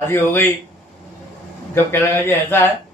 शादी हो गई। जब कह लगा जी ऐसा है,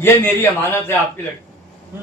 ये मेरी अमानत है आपकी लड़की,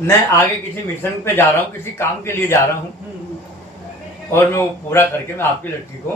मैं आगे किसी मिशन पे जा रहा हूँ, किसी काम के लिए जा रहा हूँ और मैं वो पूरा करके मैं आपकी लड़की को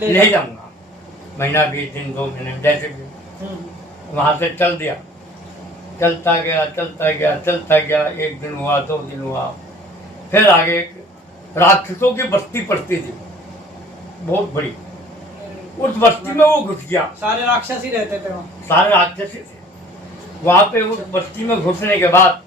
ले जाऊंगा। महीना 20 दिन 2 महीने जैसे भी वहां से चल दिया। चलता गया चलता गया चलता गया। 1 दिन हुआ 2 दिन हुआ, फिर आगे एक राक्षसों की बस्ती पड़ती थी बहुत बड़ी। उस बस्ती में वो घुस गया। सारे राक्षस ही रहते थे वहाँ। सारे राक्षस ही थे वहां पे। उस बस्ती में घुसने के बाद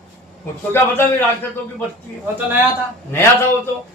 उसको क्या पता भी राक्षसों की बस्ती है। वो तो नया था। नया था वो तो,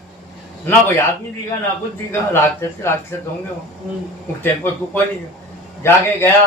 ना कोई आदमी दिखा ना कुछ दिखा। राक्षस होंगे वो। उस टाइम पर तू कोई नहीं जाके गया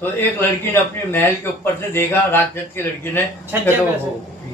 तो एक लड़की ने अपने महल के ऊपर से देखा, राक्षस की लड़की ने,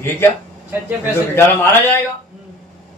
ये क्या तो बेचारा मारा जाएगा।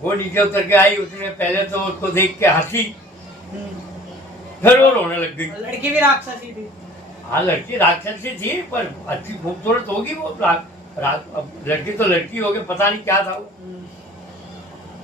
वो नीचे उतर के आई। उसने पहले तो उसको देख के हंसी, फिर वो रोने लग गई। लड़की भी राक्षसी थी। हाँ, लड़की राक्षसी थी पर अच्छी खूबसूरत होगी वो। अब लड़की तो लड़की होगी, पता नहीं क्या था वो।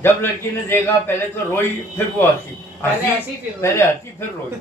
जब लड़की ने देखा पहले तो रोई, फिर वो हंसी। पहले हंसी फिर रोई।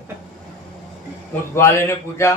उस ग्वाले ने पूछा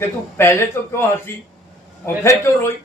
कि तू पहले तो क्यों हंसी और फिर क्यों रोई?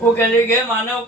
वो कहने लगे मानव,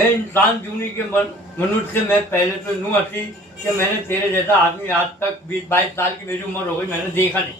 इंसान जूनी के मनुष्य में पहले तो यूं हंसी कि मैंने तेरे जैसा आदमी आज तक 20-22 साल की मेरी उम्र हो गई, मैंने देखा नहीं।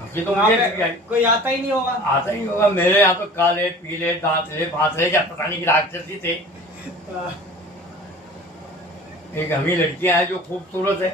हंसी तो मुझे कोई आता ही नहीं होगा। आता ही होगा। मेरे यहाँ तो काले पीले दांतले फांसले या पता नहीं कि राक्षसी थे। एक हम ही लड़कियां हैं जो खूबसूरत है,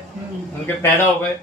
उनके पैदा हो गए।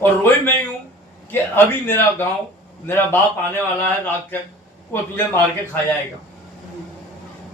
और रोई मैं यूं कि अभी मेरा गांव, मेरा बाप आने वाला है राक्षस, वो तुझे मार के खा जाएगा।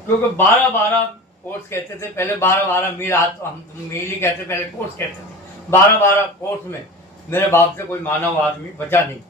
क्योंकि 12-12 कोर्स कहते थे पहले। 12-12 मील, हम मील ही कहते, पहले कोर्स कहते थे। 12-12 कोर्स में मेरे बाप से कोई मानव आदमी बचा नहीं,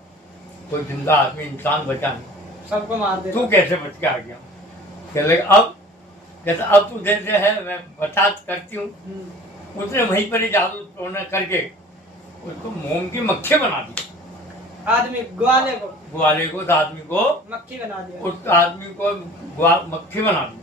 कोई जिंदा आदमी इंसान बचा नहीं, सबको मार दे। तू कैसे बच के आ गया? कह लगे अब कहता अब तू जैसे है मैं बता करती हूँ। उसने वहीं पर ही जादू टोना करके उसको मोम की मक्खी बना दी। आदमी ग्वाले को उस आदमी को मक्खी बना दिया। उस आदमी को मक्खी बना दी,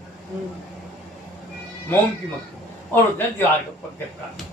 मोम की मक्खी। और उसने दीवार के ऊपर चिपका दी,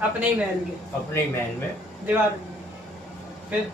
अपने ही महल में दीवार में। फिर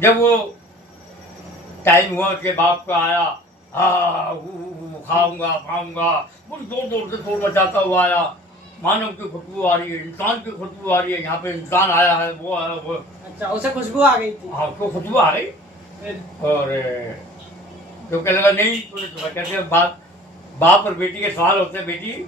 जब वो टाइम हुआ उसके बाप को आया, खाऊंगा खाऊंगा, पूरी जोर से शोर मचाता हुआ आया। मानव की खुशबू आ रही है, इंसान की खुशबू आ रही है, यहाँ पे इंसान आया है, वो आया वो। अच्छा, उसे खुशबू आ गई थी। हाँ, उसको खुशबू आ गई। और जो कहने लगा नहीं, कहते बाप और बेटी के सवाल होते हैं, बेटी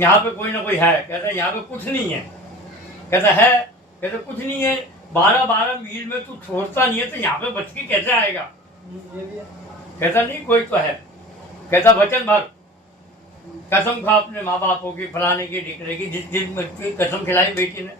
यहाँ पे कोई ना कोई है। कहता है यहाँ पे कुछ नहीं है। कहता है, कहते कुछ नहीं है। 12-12 मील में तू छोड़ता नहीं है तो यहाँ पे बच के कैसे आएगा? कहता नहीं कोई तो है। कहता वचन भर, कसम खा अपने माँ बापों की, फलाने की ढिकने की, जिस कसम खिलाई बेटी ने।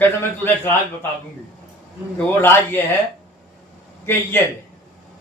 कहता मैं तुझे राज बता दूंगी। तो वो राज ये है कि ये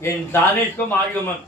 इंसान है, इसको मारियो मत।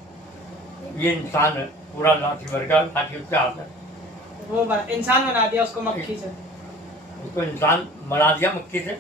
ये इंसान है, पूरा लाठी भर का, लाठी उससे आता है। वो इंसान बना दिया उसको मक्खी से। उसको इंसान बना दिया मक्खी से।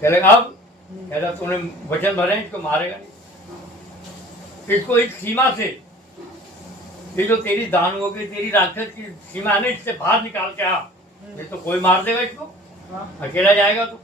कहले अब कहता तूने वचन भरे, इसको मारेगा नहीं। इसको एक सीमा से, ये जो तेरी दानवों की, तेरी राक्षस की सीमा है ना, इससे बाहर निकाल के आ। ये तो कोई मार देगा इसको, अकेला जाएगा तो।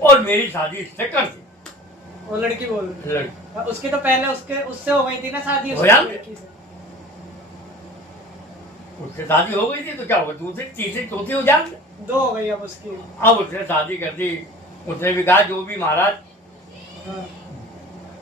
और मेरी शादी इससे कर दी। वो लड़की बोल रही। उसकी तो पहले उससे हो गई थी ना शादी, उससे शादी हो गई थी तो क्या होगा, दूसरी तीसरी चौथी हो जाएंगे, 2 हो गई अब उसकी। अब उसने शादी कर दी। उसने भी कहा जो भी महाराज,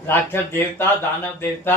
राक्षस देवता, दानव देवता,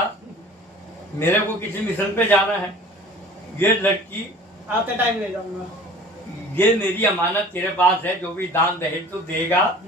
मेरे को किसी मिशन पे जाना है, ये लड़की आते टाइम ले जाऊंगा। ये मेरी अमानत तेरे पास है, जो भी दान दहेज तू देगा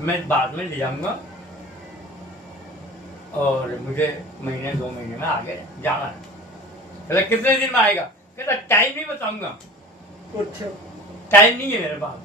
मैं बाद में ले जाऊंगा। और मुझे 1-2 महीने में आगे जाना है। कहता कितने दिन में आएगा? कहता टाइम नहीं बताऊंगा, टाइम नहीं है मेरे पास।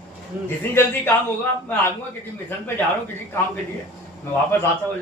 जितनी जल्दी काम होगा मैं आऊंगा। किसी मिशन पे जा रहा हूँ, किसी काम के लिए, मैं वापस आता हूँ।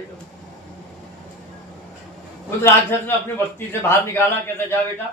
उस राक्षस ने अपनी बस्ती से बाहर निकाला। कहता जा बेटा,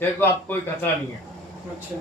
तेरे को अब कोई खतरा नहीं है। अच्छा।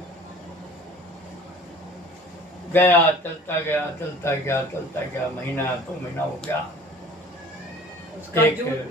गया, चलता गया चलता गया चलता गया, महीना 2 महीना हो गया।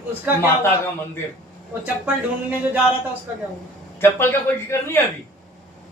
उसका माता का मंदिर, वो चप्पल ढूंढने जो जा रहा था उसका क्या हुआ? चप्पल का कोई जिक्र नहीं है अभी,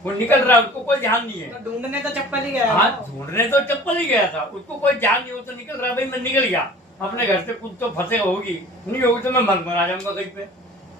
वो निकल रहा है, उसको कोई ध्यान नहीं है। तो ढूंढने तो चप्पल ही गया हाँ, है। ढूंढने तो चप्पल ही गया था, उसको कोई ध्यान नहीं, वो तो निकल रहा, भाई मैं निकल गया अपने घर से, कुछ तो फंसे होगी, नहीं होगी तो मैं मर जाऊंगा कहीं पे,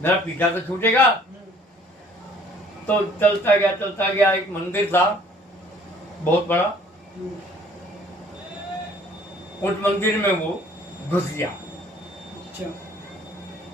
मेरा पीछा तो छूटेगा। तो चलता गया, एक मंदिर था बहुत बड़ा, उस मंदिर में वो घुस गया। अच्छा।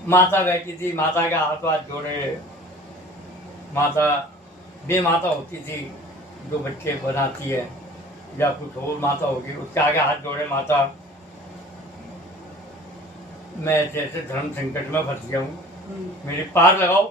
माता बैठी थी, माता के हाथ जोड़े, माता बेमाता होती थी जो बच्चे बनाती है, या कुछ और माता होगी, उसके आगे हाथ जोड़े, माता मैं ऐसे धर्म संकट में फंस गया हूँ, मेरे पार लगाओ।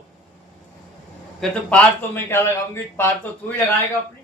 कहते पार तो मैं क्या लगाऊंगी, पार तो तू ही लगाएगा अपनी,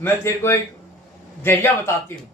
मैं तेरे को एक जरिया बताती हूँ।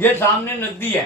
ये सामने नदी है,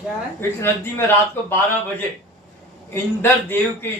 क्या है? इस नदी में रात को 12 बजे इंद्र देव की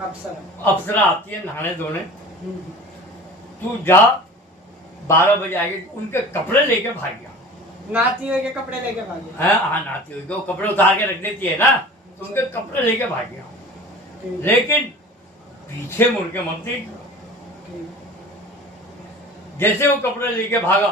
अप्सरा आती है नहाने धोने, तू जा 12 बजे आएगी, उनके कपड़े लेके भाग गया। नहाती हुई के कपड़े लेके भागे? हाँ, नहाती हुई वो कपड़े उतार के रख देती है ना, तो उनके कपड़े लेके भाग गया, लेकिन पीछे मुड़ के मत देख। जैसे वो कपड़े लेके भागा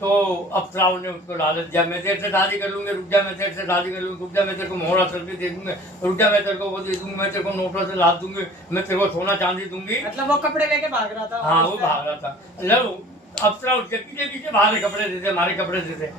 तो अप्सराओं ने उसको लालच दिया, मैं तेरे से शादी कर लूंगी, रुक जा, मैं तेरे से शादी कर लूंगी, रुक जा, मैं तेरे को मोहरा सर्दी दे दूंगी, रुक जा, मैं तेरे को वो दे दूंगी, मैं तेरे को नोटों से लाद दूंगी, मैं तेरे को सोना चांदी दूंगी। मतलब वो कपड़े लेके भाग रहा था? हाँ, वो भाग रहा था, जब अप्सरा उसके पीछे पीछे भागे, कपड़े देते, हमारे कपड़े देते,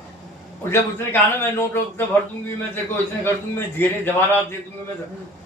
और जब उसने कहा ना मैं नोट से भर दूंगी, मैं तेरे को इतने कर दूंगी, मैं धीरे जवाहरात दे दूंगी, मैं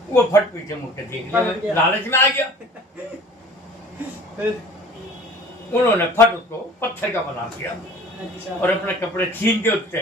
वो फट पीछे मुड़ के देख लिया, लालच में आ गया। उन्होंने फट उसको पत्थर का बना दिया। अच्छा। और अपने कपड़े छीन के उससे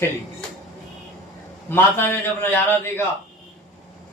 चली गई। माता ने जब नजारा देखा,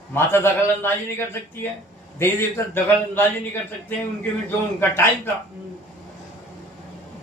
माता दखल अंदाजी नहीं कर सकती है, देवी देवता दखल अंदाजी नहीं कर सकते हैं, उनके में जो उनका टाइम था,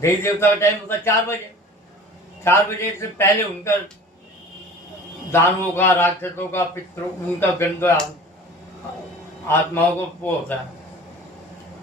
देवी देवता का टाइम होता 4 बजे, 4 बजे से पहले उनका दानवों का, राक्षसों का, पितरों, उनका गंध आत्माओं को वो होता है।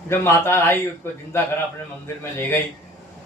जब माता आई उसको जिंदा करा, अपने मंदिर में ले गई,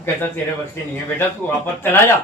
कहता तेरे बस की नहीं है बेटा, तू वापस चला जा,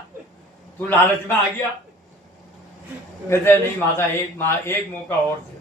तू लालच में आ गया। कहते नहीं माता, एक मौका और दे,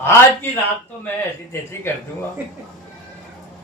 आज की रात तो मैं ऐसी तैसी कर दूंगा।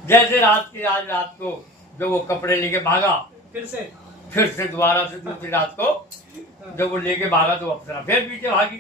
जैसे आज रात को जब वो कपड़े लेके भागा, फिर से दोबारा से दूसरी रात को जब वो लेके भागा तो अप्सरा फिर पीछे भागी,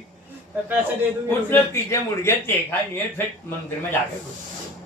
पैसे दे दूंगी, उसने पीछे मुड़ गया, देखा ही नहीं है, फिर मंदिर में जाके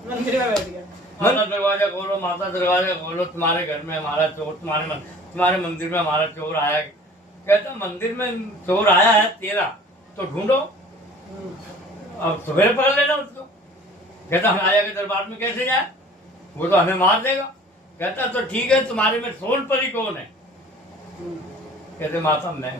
मंदिर में बैठ गया। माता दरवाजा खोलो, माता दरवाजा खोलो, तुम्हारे घर में हमारा चोर, तुम्हारे मंदिर में हमारा चोर आया। कहता मंदिर में चोर आया है तेरा, तो ढूंढो, अब सवेरे पकड़ लेना उसको। कहता हम राजा के दरबार में कैसे जाए, वो तो हमें मार देगा। कहता तो ठीक है, तुम्हारे में सोनपरी कौन है? कहते माता मैं,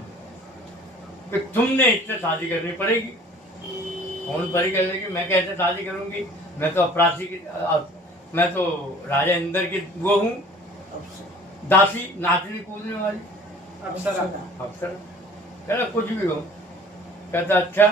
कि तुमने इससे शादी करनी पड़ेगी। सोनपरी कह लेगी मैं कैसे शादी करूंगी, मैं तो अपराधी की, मैं तो राजा इंद्र की वो हूँ, दासी, नाचने कूदने वाली अप्सरा। कहता कुछ भी हो। कहता अच्छा,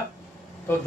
तो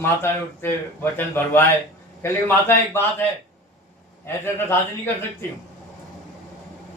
माता ने उससे वचन भरवाए। कह लेगी माता एक बात है, ऐसे तो शादी नहीं कर सकती हूँ,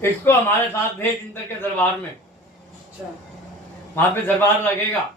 इसको हमारे साथ भेज इंद्र के दरबार में। अच्छा। वहाँ पे दरबार लगेगा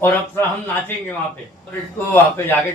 और अप्सरा हम नाचेंगे वहाँ पे, और इसको वहाँ पे जाके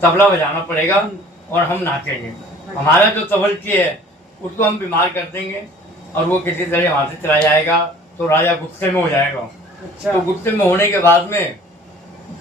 तबला बजाना पड़ेगा और हम नाचेंगे। हमारा जो तबलची है उसको हम बीमार कर देंगे और वो किसी तरह वहाँ से चला जाएगा, तो राजा गुस्से में हो जाएगा। अच्छा। तो गुस्से में होने के बाद में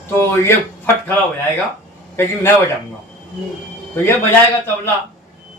तो ये फट खड़ा हो जाएगा, क्योंकि मैं बजाऊंगा, तो ये बजाएगा तबला,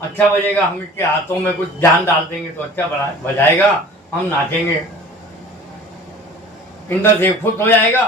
अच्छा बजेगा, हम इसके हाथों में कुछ जान डाल देंगे तो अच्छा बजाएगा, हम नाचेंगे। इंद्र देव खुश हो जाएगा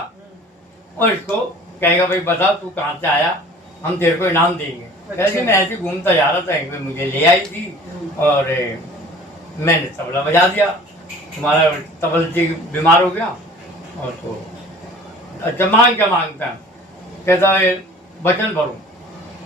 और इसको कहेगा भाई बता तू कहाँ से आया, हम तेरे को इनाम देंगे। कैसे मैं ऐसे घूमता जा रहा था, मुझे ले आई थी और मैंने तबला बजा दिया, तुम्हारा तबलची बीमार हो गया। और तो अच्छा मांग क्या मांगता है? कहता है वचन भरो।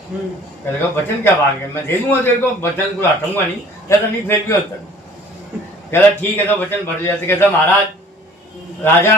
कहता वचन क्या मांगे, मैं दे दूंगा तेरे को, वचन को हटूंगा नहीं। कहता नहीं फिर भी होता। कहता ठीक है तो वचन भर दिया। कहता महाराज राजा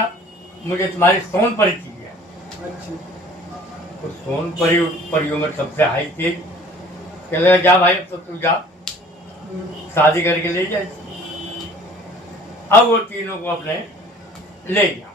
मुझे तुम्हारी सोनपरी चाहिए। तो सोनपरी परियों में सबसे हाई थी। कह लगा जा भाई अब तो तू जा, शादी करके ले जाए। अब वो तीनों को अपने ले गया,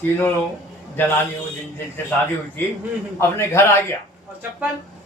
तीनों जनानियों जिनसे शादी हुई थी अपने घर आ गया। और 56